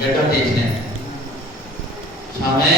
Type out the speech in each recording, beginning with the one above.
Getup చేసిన స్వామి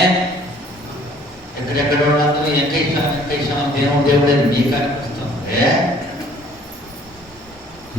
ఎక్కడెక్కడ ఉన్నందుకు ఎంకైసాం దేవుడే నీ కాడికి వస్తుంది,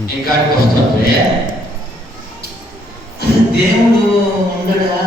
నీ కాడికి వస్తుంది. దేవుడు ఉండడా?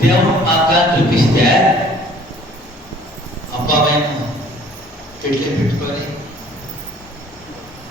దేవుడు మాకు చూపిస్తే అబ్బాయి పెట్లే పెట్టుకొని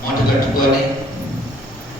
మూట కట్టుకొని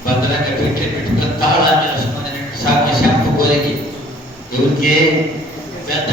భద్రంగా పెట్లే పెట్టుకొని తాళాన్ని వేసుకొని సాగు షాంపు కోరికి ఎవరికి పెద్ద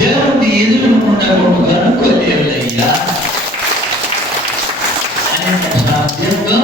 దేవుడిని ఎదురుకుండా కనుక్కోలేవులయ్యా అని సాధ్యంగా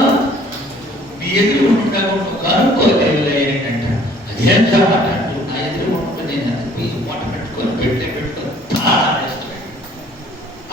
మీ ఎదురుకుండా కనుక్కోలేవులయ్యంట. అదేం కావాలంటూ నా ఎదురుకుంటూ నేను అది మూట పెట్టుకొని పెట్టే పెట్టుకొని తాళం వేస్తున్నాడు.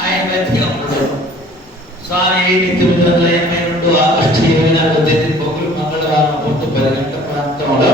ఆయన బతిగా ఉండడు. స్వామి 1982 ఆగస్టు 24వ తేదీ పొగులు మంగళవారం పొద్దు 10 గంటల ప్రాంతంలో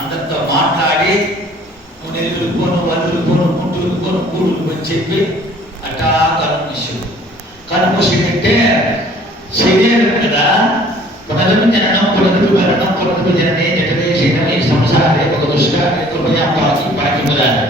అందరితో మాట్లాడి నిలుపుకోను వదులుకోను ముట్టుకోను కూడులు అని చెప్పి అట్టా కనుమూసిందంటే శరీరం కదా. పునర్జననం పునరుద్ధి మరణం పునరుద్ధి జననే జటవే శరీరం ఈ సంసారే ఒక దుష్కార్య కృపయా పాకి పాకి మొదలు.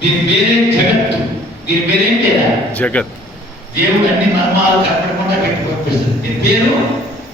దీని పేరే జగత్తు. దీని పేరేం లేదా? జగత్. దేవుడు అన్ని మర్మాలు కనపడకుండా పెట్టి పంపిస్తుంది. దీని పేరు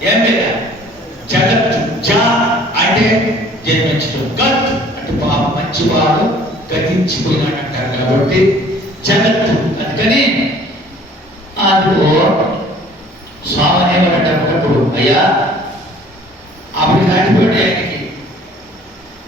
ఏం పేరా? జగత్తు. జ అంటే జన్మించడం, గత్ అంటే పాపం మంచివాడు గతించిపోయినాడంటారు కాబట్టి జగత్తు. అందుకని అందుకు స్వామి ఏమంటారు, అయ్యా అప్పుడు దాటిపోయాడు. ఆయనకి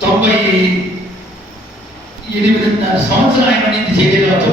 98 సంవత్సరం ఆయన నుంచి శరీరంతో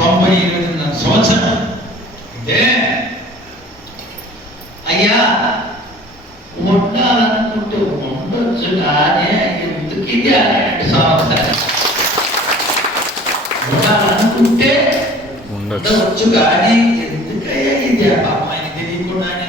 98 సంవత్సరం అంటే అయ్యా ఉండాలనుకుంటే ఉండొచ్చు కానీ ఎందుకు ఇది అనేటువంటి సంవత్సరం ఉండాలనుకుంటే ఉండవచ్చు కానీ ఎందుకయ్యా ఇది పాపం ఆయన తెలియకుండానే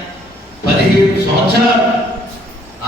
17 సంవత్సరాలు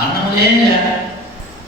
అన్నమే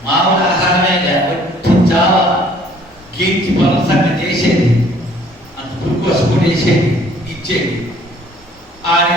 మామూలు ఆహారమే వట్టి చావ కీర్తి పరసంగా చేసేది, అంత గ్లూకోజ్ కూడా వేసేది ఇచ్చేది. ఆయన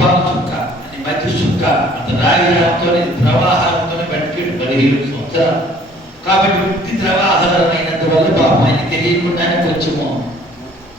పాలు చుక్క అని మధ్య చుక్క అంత రాగితో ప్రవాహాలతో బతికేడు 17 సంవత్సరాలు. కాబట్టి వృత్తి ప్రవాహాలు అయినందువల్ల పాపం ఆయన తెలియకుండానే కొంచెము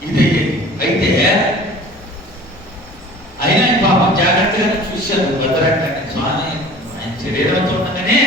ఇదయ్యేది. అయితే అయినా పాపం జాగ్రత్తగా చూశారు భద్రంగానే. స్వామి ఆయన శరీరంతో ఉండగానే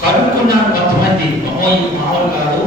కనుక్కున్నాడు కొంతమంది, అమ్మో ఇది మామూలు కాదు,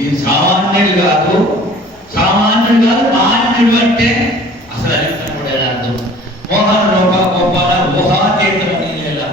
ఇది సామాన్యుడు కాదు, సామాన్యుడు కాదు మాన్యుడు అంటే అసలు అలిపిన కూడా ఎలా అర్థం? మోహన లోక గోపాల ఊహాతీతం అని లేదా?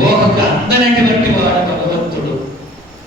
ఊహకు అందనటువంటి వాడు భగవంతుడు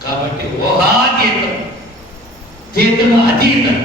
కాబట్టి ఊహాతీతం. తీర్థం అతీతం.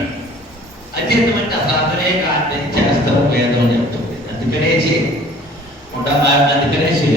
అతీతం అంటే అసలు అతనే కాదని చేస్తాం వేదం చెప్తుంది. అందుకనేసి అందుకనేసి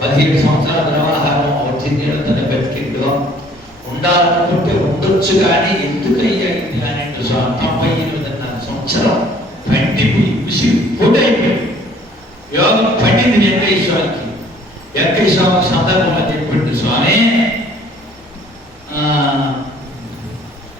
17 సంవత్సరాల ప్రవాహారం వచ్చింది తన బతికిందో. ఉండాలనుకుంటే ఉండొచ్చు కానీ ఎందుకయ్యా ఇది అని 98 సంవత్సరం పండిపోయి ముసి పొడైపోయి యోగం పండింది వెంకటేశ్వరానికి. వెంకటేశ్వర సందర్భంగా చెప్పిండు, స్వామి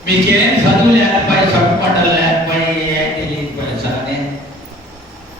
మీకేం చదువు లేకపోయి చదువుపడ్డలు లేకపోయి తెలియకపోయి స్వామి.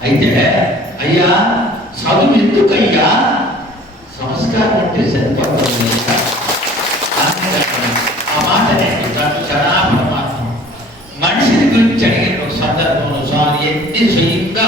అయితే అయ్యా చదువు ఎందుకయ్యా? సంస్కారం అంటే సరిపడుతుంది. ఆ మాట నేను పరమాత్మ మనిషిని గురించి అడిగిన ఒక సందర్భంలో స్వామి ఎన్ని స్వయంగా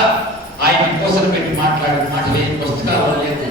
ఆయన కోసం పెట్టి మాట్లాడిన మాటలు ఏ పుస్తకాలు లేదు.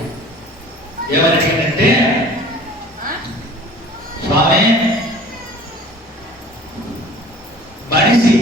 ఏమని అడిగిందంటే, స్వామి మనిషి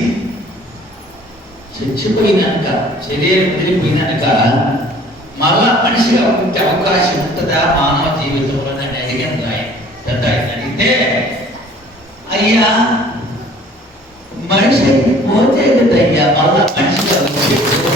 చచ్చిపోయినాక శరీరం వదిలిపోయినాక మళ్ళా మనిషిగా ఉంటే అవకాశం ఉంటుందా మానవ జీవితంలో అని అడిగింది ఆయన. పెద్ద ఆయన అడిగితే, అయ్యా మనిషి పోతే కదయ్యా మళ్ళా మనిషిగా వచ్చేప్పుడు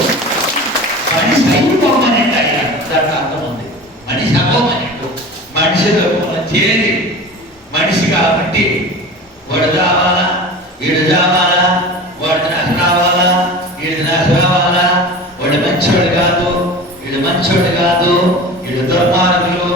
మనిషి అయిపోమనండి అయ్యా. దాంట్లో అర్థం ఉంది. మనిషి అవ్వమనండు. మనిషిలో చేరి మనిషి కాబట్టి వాడు రావాలా, వీడు రావాలా, వాడు నాకు రావాలా, వీడు నాకు రావాలా, వాడు మంచోడు కాదు, వీడు మంచోడు కాదు, వీడు దుర్మార్గులు,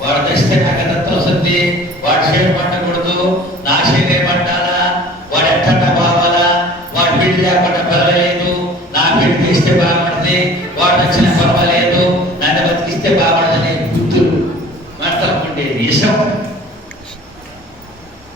వాడు తెస్తే నాకు అంత వస్తుంది, వాడు చేరు పట్టకూడదు, నా చేరే పట్టాలా, వాడు ఎట్ట బావాలా, వాడు పెళ్లి లేకుండా పర్వాలేదు, నా పెళ్లి బతికిస్తే బాగుపడుతుంది, వాడు వచ్చినా పర్వాలేదు, నన్ను బతికిస్తే బాగుపడదనే బుద్ధులు మాట్లాడుకుంటే దేశం.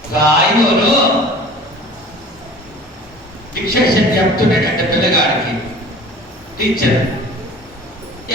ఒక ఆయనలో ఫిక్సేషన్ చెప్తున్నాడంటే పిల్లగాడికి టీచర్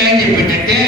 ఏం చెప్పిందంటే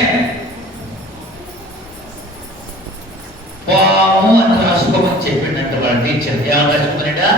పాము అని రాసుకోమని చెప్పిండంట వాళ్ళ టీచర్. ఏమని రాసుకోమన్నాడా?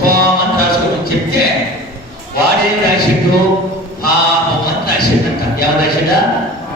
పాము అని రాసుకోమని చెప్తే వాడేం రాసిండు? పాపం అని రాసిండంట. ఏమని రాసిండా?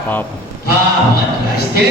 పాపం అని రాస్తే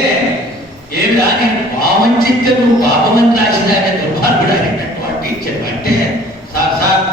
ఏమి రాని పాపం చెప్తే నువ్వు పాపం అని రాసినా దుర్భాగ్యుడు అనేటట్టు వాడు టీచర్. అంటే సార్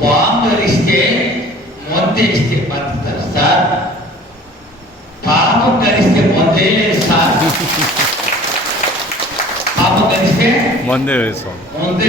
పాము కలిస్తే మొద్దేస్తే బతుకుతారు సార్, పాపం కలిస్తే మొద్దే లేదు సార్. పాపం కలిస్తే ముందే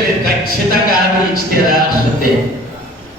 లేదు, ఖచ్చితంగా అనుభవించితే రాస్తుంది.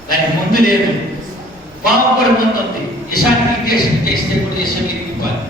దానికి ముందు లేదు. పాపం కూడా ముందు ఉంది. ఇషానికి ఇరిగేషన్ చేస్తే కూడా దేశం ఇరిగిపోవాలి.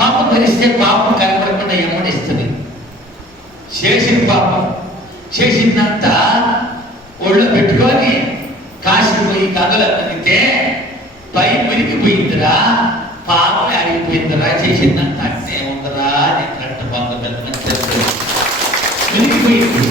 పాపం కలిస్తే పాపం కనపడకుండా ఏమనిస్తుంది? చేసిన పాపం చేసిందంతా ఒళ్ళో పెట్టుకొని కాసిపోయి కథలు అడిగితే పై మునిగిపోయిందిరా, పాపం అడిగిపోయిందిరా, చేసిందంతా అంటే ఉందరా అని కరెక్ట్ పాపం మునిగిపోయింది.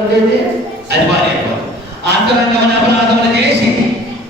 ఉండేది అది బాగాలేకపోదు. అంతరంగమైన అపరాధములు చేసి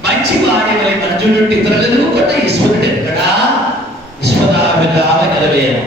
మంచి వారి వల్ల మనుషులు ఇతరులు కూడా ఈశ్వరుడు ఎక్కడా విశ్వదాభిరామ నిలవేయం.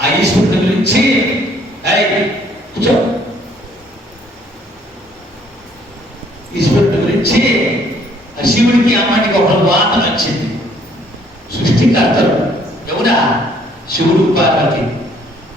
ఆ ఈశ్వరుడి గురించి కూర్చో. ఈశ్వరుడి గురించి శివుడికి అమ్మానికి ఒక వాదన వచ్చింది. సృష్టికర్తలు ఎవరా? శివుడు పార్వతి.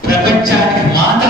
ప్రపంచానికి మాత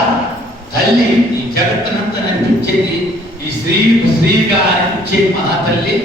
తల్లి, ఈ జగత్తునంతా నడిపించేది ఈ స్త్రీగా అనిపించే మహాతల్లి.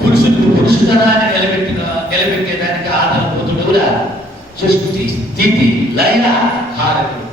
పురుషుతనాన్ని నిలబెట్టేదానికి ఆధారపోతుడు ఎవరా? సృష్టి స్థితి లయ హారకుడు.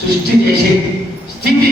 సృష్టి చేసే స్థితి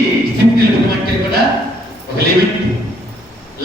నిలబెట్టమంటే కూడా ఒక లిమిట్.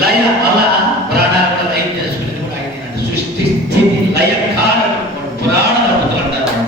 లయ అలా ప్రాణాలు కూడా లయం చేసుకునేది కూడా ఆయన. సృష్టి స్థితి లయ కారకుడు పురాణాలు అంటారు.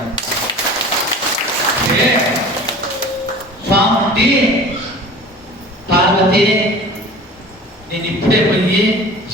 స్వామి పార్వతి నేను ఇప్పుడే పోయి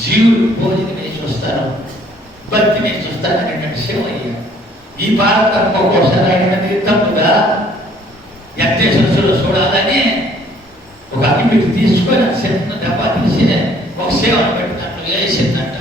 జీవుడు భోజనం వేసి వస్తాను, భక్తి వేసి వస్తాను అనేటువంటి శివ అయ్యా. ఈ పార్వతి ఒక్కొక్కసారి ఆయన తప్పుగా ఎంతేశ్వరుడు చూడాలని ఒక అగ్గిపెట్టి తీసుకొని చిన్న డబ్బా తీసి ఒక సేవను పెట్టి దాంట్లో వేసిందంట.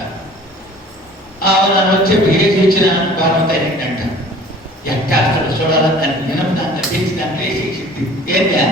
నన్ను చెప్పి వేసి వచ్చిన పార్వతి అయిందంట. ఎట్టాస్తుడు చూడాలని దాన్ని నినపదాన్ని తీసి దాన్ని వేసేసింది. ఏంటా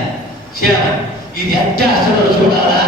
సేవ ఇది ఎట్టాస్తుడు చూడాలా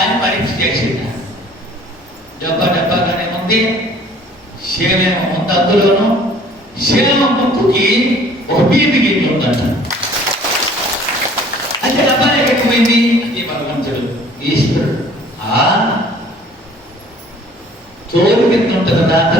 అని పరీక్ష చేసింది. డబ్బాగానే ఉంది, సేవేమో ఉంది. అందులోనూ సేవ ముక్కుకి ఒక బీపీ గింజ ఉందంట. అంటే డబ్బానే ఎక్కువైంది. అది భగవంతుడు ఈశ్వరుడు. తోలు కింద ఉంటుంది రాత.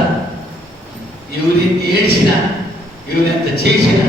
ఎవరి ఏడ్చినా ఎవరెంత చేసినా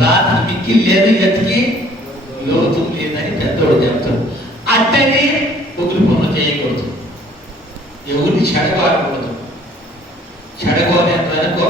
రాత మిక్కి లేదు, ఎత్తికి లోతు లేదని పెద్దోడు చెప్తాడు. అట్టని ఒకరి పనులు చేయకూడదు, ఎవరిని చెడగొడకూడదు. చెడగోనేందుకో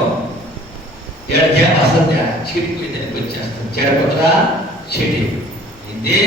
ఎడకే అసలు చిరిపోయి దానికి వచ్చేస్తాం. చెడగొట్టరా చెడి. ఇదే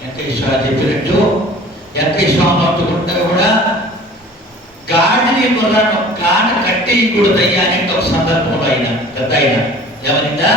వెంకటేశ్వర చెప్పినట్టు వెంకటేశ్వరం అట్టుకుంటా కూడా గాడిని గుర్రాన్ని గాడ కట్టేయకూడదయ్యా అనే ఒక సందర్భంలో అయినా పెద్ద అయినా ఏమనిందా?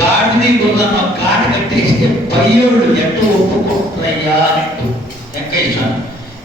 గాడిని గుర్రాన్ని గాడ కట్టేస్తే పయ్యోళ్ళు ఎట్టో ఒప్పుకుంటారయ్యా అన్నట్టు వెంకటేశ్వరం.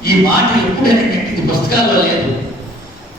ఈ మాట ఎప్పుడైనా ఇది పుస్తకాల్లో లేదు.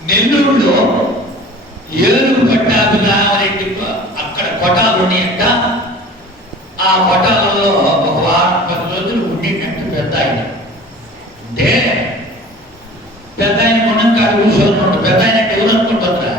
నెల్లూరులో ఏలూరు పట్టాభిరామరెడ్డి అక్కడ కొటాలు ఉన్నాయంట. ఆ కొటాలలో ఒక వారం 10 రోజులు ఉండిందంటే పెద్ద ఆయన. అంటే పెద్ద ఆయన మునంకాడు కూర్చొని పెద్ద ఆయన ఎవరు అనుకుంటుందా?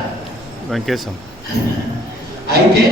వెంకటేశం. అయితే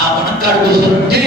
ఆ మునంకాడు కూర్చొని ఉంటే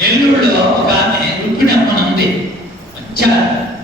నెల్లూరులో ఒక ఆమె రుక్మిణమ్మని ఉంది, మంచిగా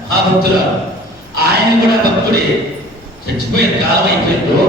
మహాభక్తులు. ఆయన కూడా భక్తుడే, చచ్చిపోయింది, కాలం అయిపోయిందో.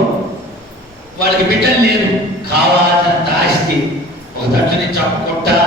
వాళ్ళకి బిడ్డలు లేదు, కావాలంత ఆస్తి. ఒక దగ్గర చప్పుకుంటా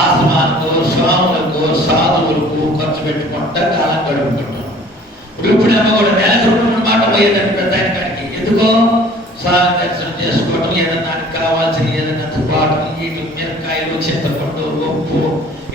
ఆశ్రమాలకు స్వాములకు సాధువులకు ఖర్చు పెట్టుకుంటా కాలం గడుపుకుంటాం. రుక్మిణమ్మ కూడా నెలకు 2 మాట పోయేదంటే పెద్ద ఆయన కాడికి. ఎందుకో స్వామి దర్శనం చేసుకోవటం, ఏదన్నా కావాల్సిన ఏదన్నా పాటలు, నీళ్ళు, మిరకాయలు, చింతపండు, ఉప్పు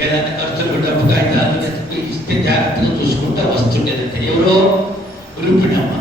ఏదైనా ఖర్చులు డబ్బు కాగితాలు ఇస్తే జాగ్రత్తగా చూసుకుంటా వస్తుండేదంటే ఎవరో రుక్మిణమ్మ.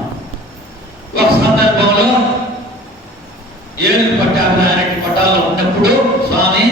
ఒక సందర్భంలో ఏనుగు పట్టాభిరానికి పట్టాలో ఉన్నప్పుడు స్వామి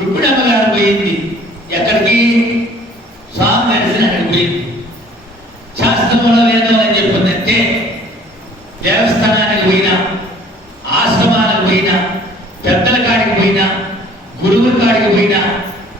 రుక్మిణమ్మ గారు పోయింది. ఎక్కడికి? స్వామి దర్శనానికి పోయింది. శాస్త్రంలో వేదం అని చెప్పిందంటే దేవస్థానానికి పోయినా, ఆశ్రమానికి పోయినా, పెద్దల కాడికి పోయినా, గురువుల కాడికి పోయినా,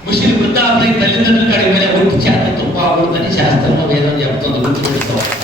ముస్లిం వృద్ధాపులై తల్లిదండ్రుల కాడికి పోయినా ఒట్టి చేతతో బాగూడదని శాస్త్రంలో వేదం చెప్తుంది. గుర్తుపెట్టుకోవాలి.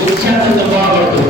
ఒట్టి చేతతో బాగూడదు.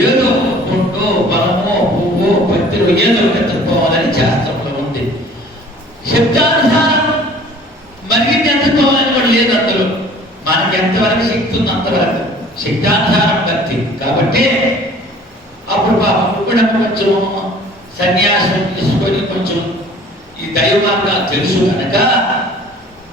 ఏదో పుట్టో బలమో పువ్వో పత్తిలో ఏదో ఎత్తుకోవాలని శాస్త్రంలో ఉంది. శబ్దానుసారం మరిగింది ఎత్తుకోవాలని కూడా లేదు అందులో. మనకి ఎంతవరకు శక్తి ఉంది అంతవరకు శక్తానుసారం భక్తి. కాబట్టి అప్పుడు పాపం కూడా కొంచెం సన్యాసం తీసుకొని కొంచెం ఈ దైవ మార్గాలు తెలుసు కనుక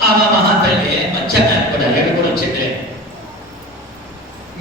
ఆమె మహాతల్లి మధ్యాహ్నం కూడా ఎక్కడ వచ్చింది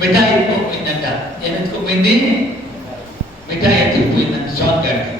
మిఠాయి ఎత్తుకోపోయిందంట. ఏం ఎత్తుకోపోయింది? మిఠాయి ఎత్తుకుపోయిందంట స్వామి గారికి.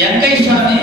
వెంకయ్య స్వామి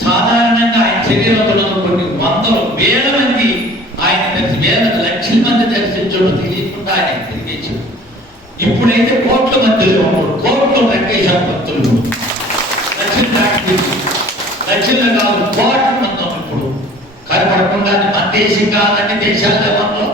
సాధారణంగా ఆయన శరీరంలో కొన్ని వందల వేల మంది ఆయన వేల లక్షల మంది దర్శించడం తెలియకుండా ఆయన తిరిగేశారు. ఇప్పుడైతే కోట్ల మందిలో కోట్లు వెంకయ్య స్వామి భక్తులు లక్షల్లో కాదు కోట్ల మంది ఇప్పుడు కనపడకుండా మన దేశం కాదండి దేశాల్లో మనలో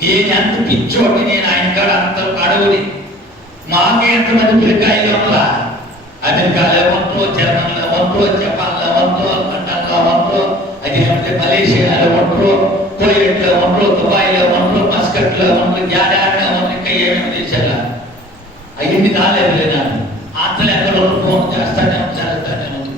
నేను ఎంత పిచ్చోడి, నేను ఆయన కాడ అంత అడవుని మాకే ఎంతమంది పిల్లకాయలు అమలా అమెరికాలో వంటో, జర్మన్లో వంటో, జపాన్లో వంటో, లండన్లో వంటో, అదే మలేషియాలో వంటో, కువైట్లో వంటో, దుబాయ్లో వంటో, మస్కట్లో వంటో, జాడాడ్లో వంటో, ఇంకా ఏమేమి దేశాల అవన్నీ రాలేదు లేదా ఆత్మలు ఎక్కడో ఫోన్ చేస్తానే ఉంది.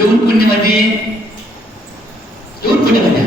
ఎవరు పుణ్యమది? ఎవరు పుణ్యమది?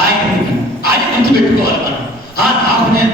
ఆయన గుర్తు పెట్టుకోవాలి మనం. నాకు నేను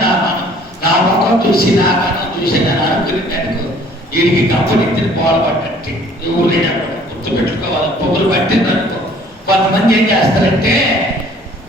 నా ముఖం చూసి నా కన్నం చూసి నేను అనుకునేందుకు వీడికి కంపెనీ ఎత్తిన పోవాలి పట్టండి ఎవరు లేనప్పుడు గుర్తు పెట్టుకోవాలి. పొగులు పట్టింది అనుకో. కొంతమంది ఏం చేస్తారంటే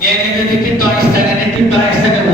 నేను తిట్టిస్తానని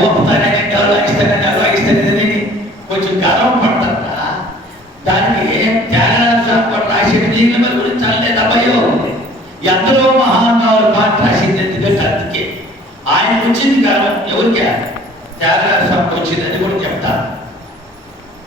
ఓపుతానని ఇస్తానని కొంచెం గర్వం పడతారా. దానికి త్యాగరాజు రాసిన నీళ్ళ మరి గురించి అనలేదు అబ్బాయో. ఎందరో మహానుభావులు పాట రాసింది ఎందుకంటే అందుకే ఆయనకు వచ్చింది గర్వం. ఎవరికి? త్యాగరాజు స్వామికి వచ్చింది. అది కూడా చెప్తాను.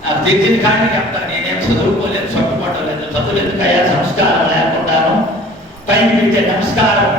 నాకు తెలిసిన కానీ చెప్తాను. నేనేం చదువుకోలేదు, చదువుకోవట్లేదు, చదువులేదు కయ్యా సంస్కారం లేకుండాను పైకి పెట్టే నమస్కారం,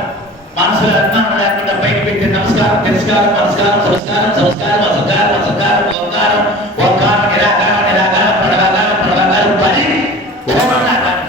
మనసులో అభిమానం లేకుండా పైకి పెట్టే నమస్కారం, తిరస్కారం, నమస్కారం, సంస్కారం, సంస్కారం, అసంకారం, అసంకారం, ఓంకారం, ఓంకారం, నిరాకారం, నిరాకారం, ప్రణవాకారం, ప్రణవాకారం, పని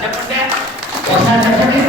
చెప్పండి. ఒకసారి చెప్పండి.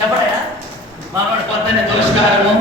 చెప్పండి. మనోడు పొద్దున్నే తిరస్కారము,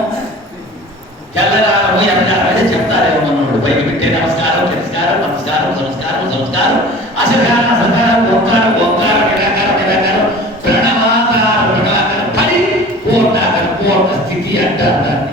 తెల్లగారము, ఎర్రగారం అదే చెప్తారేమో మనోడు. పైకి పెట్టే నమస్కారం, తిరస్కారం, నమస్కారం, సంస్కారం, సంస్కారం, అసంకారం, అసంకారం, ఓంకారం, ఓంకారం, నిరాకారం, నిరాకారం, ప్రణవాకారం, ప్రణవాకారం, పని పూర్ణాకారం, పూర్ణ స్థితి అంటారు దాన్ని.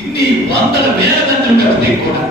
ఇన్ని వందల వేల మంది ఉంటారు కూడా.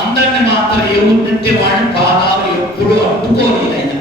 అందరిని మాత్రం ఏముంటే వాడి పాదాలు ఎప్పుడు అంటుకోని ఆయన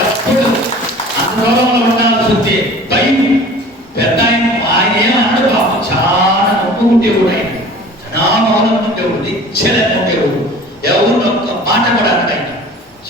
ఎప్పుడు ఆందోళనలో ఉండాల్సిందే. భయం పెద్ద ఆయన ఏమన్నాడు పాపం చాలా నొప్పుకుంటేవాడు. ఆయన చాలా మౌనం ఉండేవాడు, నిశ్చలంగా ఉండేవాడు. ఎవరు ఒక్క మాట కూడా అన్నాడు. ఆయన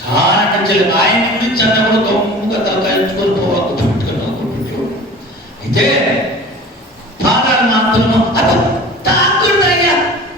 చాలా నిశ్చలం. ఆయన గురించి అన్న కూడా తొమ్మిదిగా తలకాయించుకొని పెట్టుకుని నవ్వుకుంటుండేవాడు. అయితే పాదాలు మాత్రము అదో తాకుండయ్యా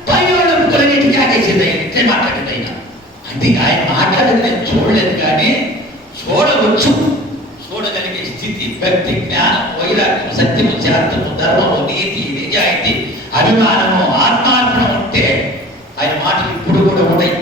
పైవాడు కొలగేటికి ఆగేసింది. ఆయన ఇట్లే మాట్లాడింది. ఆయన అంటే ఆయన మాట్లాడేది నేను చూడలేదు కానీ చూడవచ్చు. చూడగలిగే స్థితి, భక్తి, జ్ఞానం, వైరాగ్యం, సత్యము, శాంతము, ధర్మము, నీతి, నిజాయితీ, అభిమానము, ఆత్మార్పణ ఉంటే ఆయన మాటలు ఇప్పుడు కూడా ఉన్నాయి.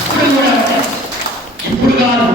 ఇప్పుడు కూడా ఉంటాయి. ఇప్పుడు కాదు,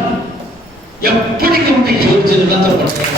ఎప్పటికీ ఉంటాయి. చదువులంతా ఉంటాయి.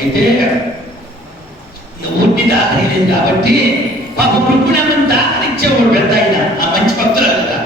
అయితే ఊరిని దాఖలేదు కాబట్టి పాపం రుక్కునేమని దాఖలిచ్చేవాడు పెద్ద ఆయన. ఆ మంచి భక్తులు కదా.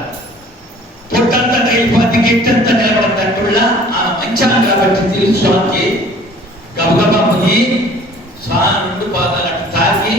పొట్టంతా కైపోతే గిట్టంతా నిలబడతాడులా ఆ మంచాన కాబట్టి తెలుసు స్వామికి. గబగబా ముని స్వామి 2 పాదాలు అటు తాకి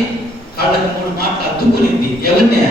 కాళ్ళకు 3 మాటలు అద్దుకునింది. ఎవరిని?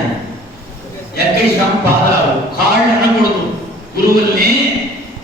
వెంకయ్య స్వామి పాదాలు. కాళ్ళు అనకూడదు. గురువుల్ని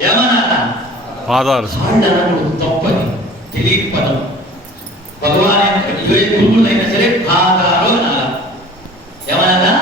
ఏమన్నా పాదాలు కాళ్ళు అనకూడదు. తప్పని తెలియని పదం. భగవాన్ ఏ గురువులైనా సరే పాదాలు అనాలి. ఏమన్నా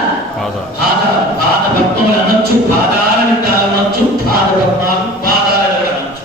పాద పద్మములు అనొచ్చు, పాదాల విందాలు అనొచ్చు, పాద పద్మాలు పాదాలు కూడా అనొచ్చు.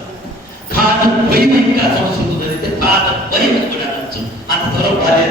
పాద భయం ఇంకా సంస్కృతి అయితే పాద భయం కూడా అనొచ్చు. అంత త్వరలో బాధ్యత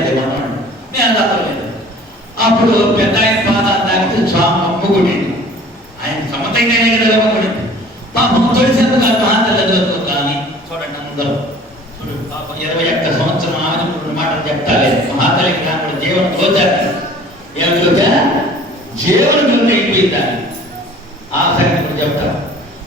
నేను లేదు. అప్పుడు పెద్ద ఆయన పాదాలు తాగితే స్వామి అమ్ముకునేది. ఆయన సమతైనా కదా అమ్ముకునేది. పాపం తొలిసేపు కాదు మహాతల్లి కానీ చూడండి అందరూ 21 సంవత్సరం ఆమె మాటలు చెప్తాలేదు. మహాతల్లికి రాకుండా జీవనం రోజాక ఏమిటో జీవనం అయిపోయిందని ఆ సంగతి చెప్తారు.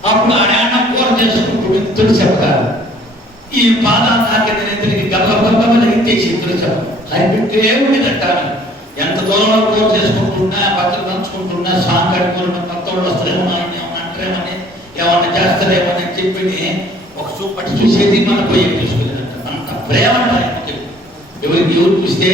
అప్పుడు ఆడ కూర చేసుకుంటూ తుడిచెప్పగా ఈ పాదాలు తాకేదికి గబగబ ఎత్తేసి తుడిచెప్ప అయిపోతే ఉండేదంటాను. ఎంత దూరంలో కూర చేసుకుంటున్నా, పక్కన పంచుకుంటున్నా, సాంగ్ కట్టుకున్నా, కొత్త వాళ్ళు వస్తారేమో ఏమన్నా అంటారేమని, ఏమన్నా చేస్తారేమని చెప్పి ఒక చూపట్టి చూసేది మన పోయి చూసుకునేదంట. అంత ప్రేమ ఎవరికి ఎవరు చూస్తే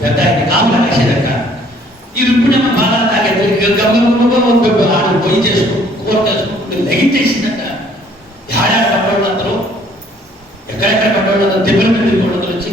పెద్ద ఆయన కాపులా వేసేదక్క. ఇది ఇప్పుడేమో బాగా తాగేది ఆడు పొయ్యి చేసుకుంటూ కూర చేసుకుంటూ లెగించేసిందట. ఏడాడు పడ్డవాళ్ళు అందరూ ఎక్కడెక్కడ పడ్డవాళ్ళు అందరూ దెబ్బల మీద కూడా వచ్చి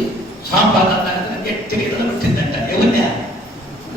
సాంపాదా తాగితే గట్టిగా ఇలా పెట్టిందంట. ఎవరినా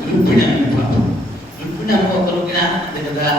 రుబ్బినాము పాపం రుబ్బినాము ఒక రుబ్బినా అంతే కదా.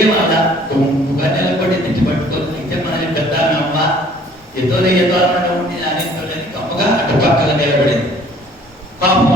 ఏమాల గొంపుగా నిలబడి తిట్టి పట్టుకొని అయితే మనల్ని పెద్ద అమ్మ ఏదో ఏదో అన్నట్టు ఉండి అని గొప్పగా అటు పక్కగా నిలబడింది. పాపం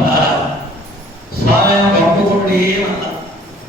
స్వామి గొప్పకుండా ఏమన్నా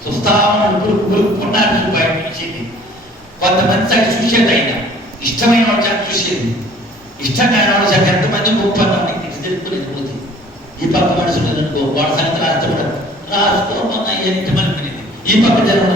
చూస్తా పున్నారు బయట చూసేది. కొంతమంది సార్ చూసేది అయినా ఇష్టమైన వాడు సార్ చూసేది. ఇష్టం కాని వాడు సార్ ఎంతమంది గొప్ప తెలుపుకునేది పోతుంది. ఈ పక్క మనుషులు వాడు సంగతి రాసుకోమన్నా ఎంత అనుకునేది. ఈ పక్క జనం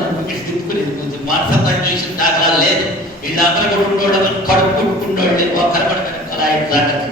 తిప్పుకునేది పోతుంది. మనసంతా చూసిన దాఖలాలు లేదు. వీళ్ళందరూ కూడా ఉండేవాడు కడుపు కొట్టుకుంటోళ్ళు ఒక్కరపడి అలా ఇట్లాంటి.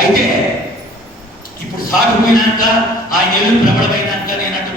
అయితే ఇప్పుడు సాగిపోయినాక ఆ ఏళ్ళు ప్రబలమైనాక నేను అటు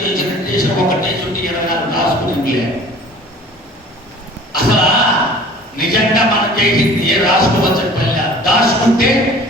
చేసిన ఒకటే చుట్టి 24 రాసుకుని అసలు నిజంగా మనం చేసింది ఏ రాసుకోవచ్చని పని దాచుకుంటే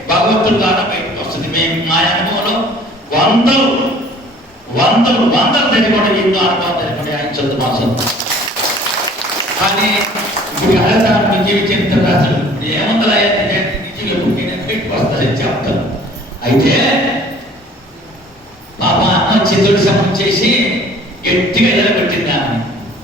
భగవంతుడు ద్వారా బయటకు వస్తుంది. మేము మా అనుభవంలో వందలు తెలియకుండా ఎన్నో అనుభవం తెలియకుండా ఆయన చదువు మాసం. కానీ ఇప్పుడు అడతాను జీవి చరిత్ర రాశారు. ఇప్పుడు ఏముందలా నిజంగా పుట్టిన బయటకు వస్తుందని చెప్తాను. అయితే పాప అమ్మ చిత్రుడి సమం చేసి గట్టిగా ఎదలగొట్టింది. ఆమె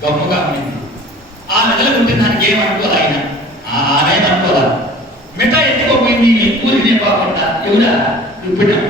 గొప్పగా ఉంది. ఆ ఎదలగొట్టిన దానికి ఏమనుకోవాలి ఆయన ఆమె అనుకోవాలి. మిఠా ఎత్తుకోపోయింది ఊరినే కాకుండా ఎవరా రుబ్బినాం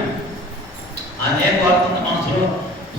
అదే కోరుతున్న మనసులో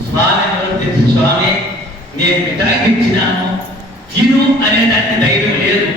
స్వామి తెలుసు. స్వామి నేను మిఠాయి ఇచ్చినాను తిను అనేదానికి ధైర్యం లేదు.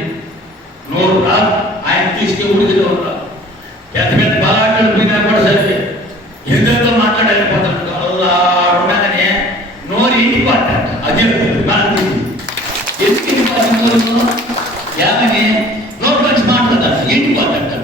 నోరు రాదు. ఆయన తీసుకే ఉడికి నోరు రాదు. పెద్ద పెద్ద బలాటలు పోయినా కూడా సరే ఏదేదో మాట్లాడలేకపోతాడు. ఉండగానే నోరు ఇంటిపోతాడు. అదే మనకి ఎందుకు ఏమని నోరు నుంచి మాట్లాడతాడు. ఇంటిపోతాడు.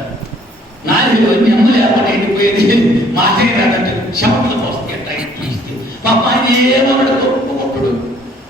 నాలుగు నెమ్మ లేకపోతే ఎండిపోయేది మాటే రాదంటే చెమటలు వస్తాయి. అట్లా ఇంటి పాప ఆయన ఏమన్నాడు గొప్పడు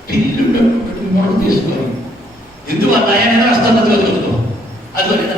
పిల్లు మొదలు తీసుకొని ఎందువల్ల ఆయన వస్తుంది. అది వదులుకో అది వదిలేదా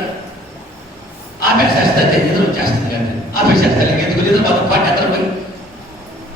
ఆపేసేస్తే ఎదురు వచ్చేస్తుంది కానీ ఆపేసేస్తారు. ఎందుకు లేదు మాకు పాట ఎక్కడ పోయి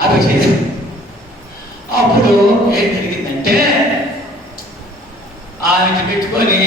ఆపేసేది. అప్పుడు ఏం జరిగిందంటే ఆమెకి పెట్టుకొని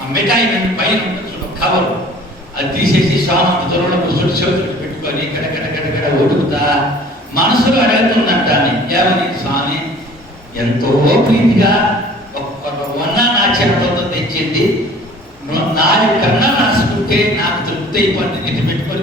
ఆ మిఠాయి పైన కవరు అది తీసేసి స్వామి దూరంలో కూర్చొని చేతులు పెట్టుకొని గడగడ ఉడుకుతా మనసులో అడుగుతుందంట. ఏమని స్వామి ఎంతో ప్రీతిగా ఒక్క నా చేతతో తెచ్చింది. 4 కన్నా రాసుకుంటే నాకు తృప్తి అయిపోయింది. ఇటు పెట్టుకొని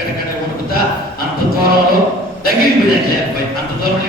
గడగడ ఉడుకుతా అంత దూరంలో తగిలిపోయినట్టు లేకపోయి అంత దూరంలో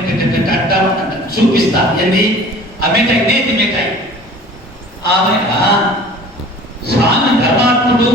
అడ్డా చూపిస్తా. ఏంది ఆ మిఠాయి నేతి మిఠాయి. ఆమె స్వామి ధర్మాత్ముడు,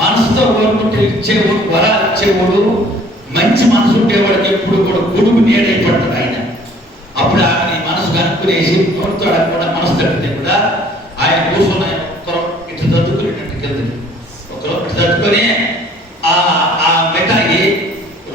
మనసుతో కోరుకుంటే ఇచ్చేవాడు, వరాలు ఇచ్చేవాడు, మంచి మనసు ఉండేవాడికి ఎప్పుడు కూడా గుడుగు నీడైపడతాడు ఆయన. అప్పుడు ఆమె మనసు కనుక్కునేసి నోటితో కూడా మనసు తగ్గితే కూడా ఆయన కూర్చున్న ఇటు తద్దుకునేటట్టు కింద ఒకరు ఇటు తట్టుకొని ఆ మిఠాయి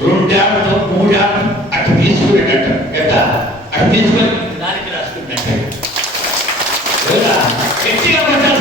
2 ఏళ్లతో 3 ఏళ్ళు అటు తీసుకునేటట్టు ఎట్లా అటు తీసుకొని దానికి రాసుకున్నట్టు గట్టిగా పట్టాలి.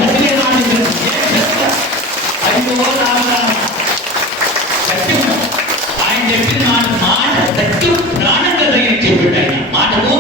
సత్యం ఆయన చెప్పిన మాట సత్యం ప్రాణంగా చెప్పాడు. ఆయన మాటకు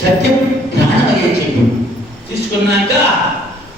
సత్యం ప్రాణమయ్యే చెప్పు తీసుకున్నాక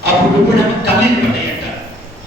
అప్పుడు ఇప్పుడు కన్నీళ్ళు పడ్డాయంట.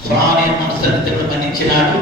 స్వామి మనసు మన్నించినాడు.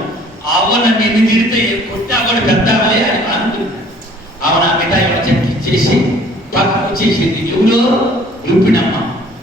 ఆవు నన్ను ఎన్ని తిరిగితే కొట్టావాడు పెద్దావలే అని అనుకుంది. ఆమె ఆ మిఠాయి చెట్టు ఇచ్చేసి పక్కకు వచ్చేసింది. ఎవరు? రుక్మిణమ్మ.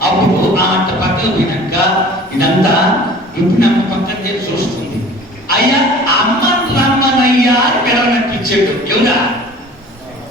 అప్పుడు ఆమె పక్కకు పోయినాక ఇదంతా రుక్మిణమ్మ పక్కన చేసి చూస్తుంది. అయ్యా అమ్మని రమ్మనయ్యా పిలవననిపించాడు. ఎవరా?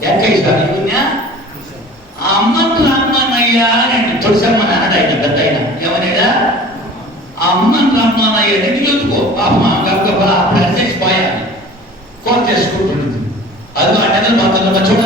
ఎక్క ఇస్తాడు ఎవరినా? అమ్మని రమ్మనయ్యా అని తులసమ్మని అన్నాడు ఆయన పెద్ద అయినా. ఏమన్నాడా? అమ్మని రమ్మనయ్యా ఎందుకో పాప గబ్బా అప్పుడు అరిచేసిపోయాలి కోత చేసుకుంటుంది. అది అంటే మొత్తం చూడ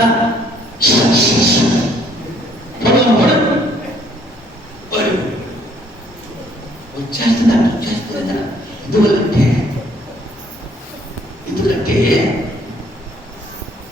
వచ్చేస్తుందా వచ్చేస్తుందా. ఎందుకంటే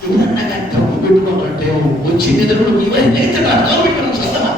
ఎవరన్నా కానీ తప్పు పెట్టుకోవాలంటే వచ్చి నిద్రలో పెట్టుకోవడం చూస్తామా?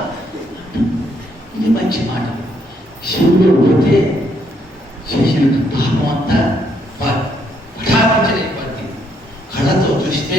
ఇది మంచి మాట. శివుడు పోతే చేసిన పాపం అంతా పఠాపించలేకపోద్ది. కళ్ళతో చూస్తే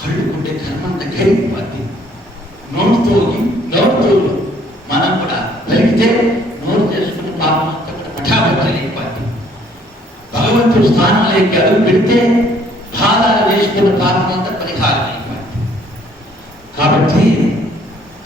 కళ్ళు ఉండే కర్మంతా కరిగిపోద్ది. నోటుతో మనం కూడా వెలిగితే నోరు చేసుకుని పాపం అంతా కూడా పఠాపించలేకపోద్ది. భగవంతుడు స్థానంలోకి అడుగు పెడితే బాధాలు వేసుకున్న పాపం అంతా పరిహారం అయిపోద్ది. కాబట్టి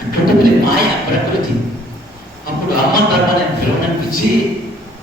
అటువంటి మాయ ప్రకృతి. అప్పుడు అమ్మని రమ్మని పిలవనిపించి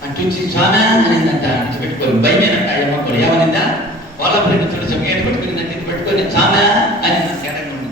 అట్టుంచి చాలా అనిందంట. అటు పెట్టుకోవాలి భయమేనంట. అమ్మ కూడా ఏమనిందా? వాళ్ళ ప్రేమితుడు ఎటు పెట్టుకుని పెట్టుకొని చాలా అని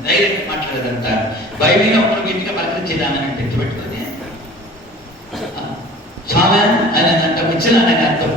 ధైర్యంగా మాట్లాడదంట. భయమైన ఒకరికి ఇంటిగా పలకరించేదామని పెట్టి పెట్టుకొని చాలా అనేదంట. వచ్చిన అర్థం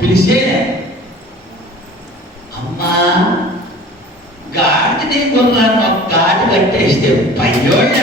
పిలిస్తే అమ్మా గాడిని కొన్నాను ఒక గాడి కట్టేస్తే పయ్యోళ్ళ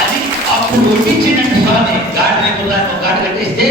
అది అప్పుడు వడ్డించినట్టు స్వామి. గాడిని కొన్నాను ఒక గాడి కట్టేస్తే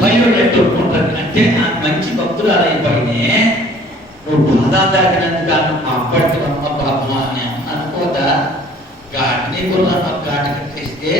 పయ్యోళ్ళు ఎట్టుకుంటారు. అంటే ఆ మంచి భక్తులు అయిపోయినే నువ్వు బాధ తాకినందుకు అప్పటి అమ్మ పాప అని అనుకోదా? గాడిని కొన్నాను ఒక గాడి కట్టేస్తే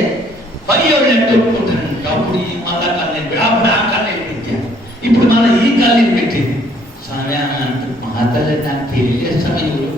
పయ్యోళ్ళు ఎట్టుకుంటారు. అప్పుడు ఈ మళ్ళా కళ్ళు విడాపుడు ఆ కళ్ళు పెట్టాను. ఇప్పుడు మళ్ళీ ఈ కళ్ళు పెట్టింది. స్వామి అంటూ మా తల్లి నాకు తెలియజేస్తాను. ఎవరు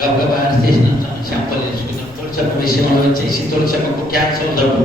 గబగబా చేసిన చెంపలు వేసుకున్నాం. తులసమ్మ విషయంలో వచ్చేసి తులసమ్మకు క్యాన్సర్ డబ్బు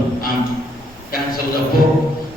క్యాన్సర్ డబ్బు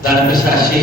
దానికి సాక్షి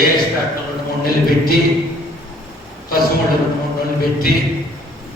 ఏ స్టార్ట్లో 2-3 నెలలు పెట్టి పసుముడు 2-3 నెలలు పెట్టి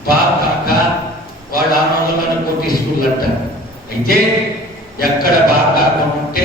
బాగా కాక వాళ్ళు ఆనందంలోనే పోటీ స్కూల్ అంటారు. అయితే ఎక్కడ బాగా కాకుండా ఉంటే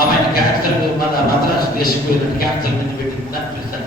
ఆమె క్యాన్సర్ మళ్ళీ మద్రాసు దేశపోయినట్టు క్యాన్సర్ మీద పెట్టింది అని పిలుస్తారు.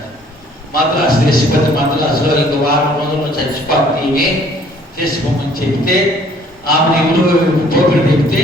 మద్రాసు దేశపోతే మద్రాసులో ఇంక వారం రోజుల్లో చచ్చిపోతే చేసుకోమని చెప్తే ఆమె ఎవరు పోగుడు చెప్తే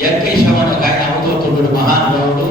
వెంకటేశ్వర ఆయన అవతోతుడు మహానుభావుడు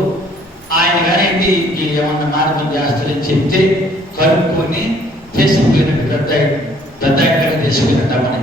ఆయన కానీ ఏమన్నా మార్గం చేస్తారని చెప్తే కనుక్కొని చేసుకుపోయినట్టు పెద్ద చేసుకున్నట్టమని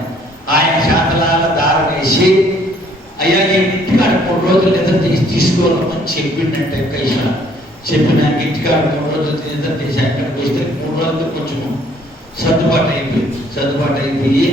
ఆయన శాంతలాల దారం వేసి అయ్యా ఇంటికాడ 3 రోజులు నిద్ర తీసుకోవాలని చెప్పిందంటే వెంకటేశ్వర. చెప్పినాక ఇంటికాడ 3 రోజులు నిద్ర తీసి అక్కడికి వస్తే 3 రోజులు కొంచెం సర్దుబాటు అయిపోయి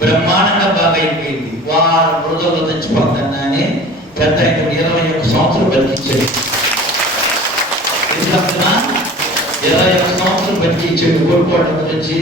బ్రహ్మాండంగా బాగా అయిపోయింది. వారం రోజుల్లో చచ్చిపోతుందని పెద్ద 21 సంవత్సరం బతికించాడు. 21 సంవత్సరం బతికించాడు. కోరుకోవడం గురించి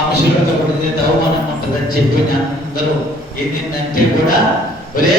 అంశులతో కూడా అవమానం ఉంటుందని చెప్పి అందరూ ఏంటంటే కూడా ఒరే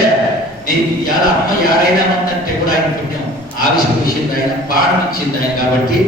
నీకు అమ్మ యాడైనా ఉందంటే కూడా ఆయన పుణ్యం ఆవిష్కరించింది ఆయన, పాఠం ఇచ్చింది ఆయన. కాబట్టి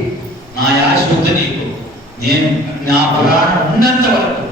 నా ఆశ ఉంది నీకు. నేను నా ప్రాణం ఉన్నంత వరకు,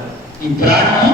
ఈ ప్రాణం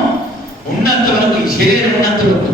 ఉన్నంత వరకు, ఈ శరీరం ఉన్నంత వరకు,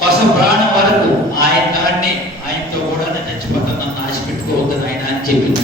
కొస ప్రాణం వరకు ఆయనతో కూడా నేను చచ్చిపోతాను, నన్ను ఆశ పెట్టుకోవద్దని ఆయన అని చెప్పింది.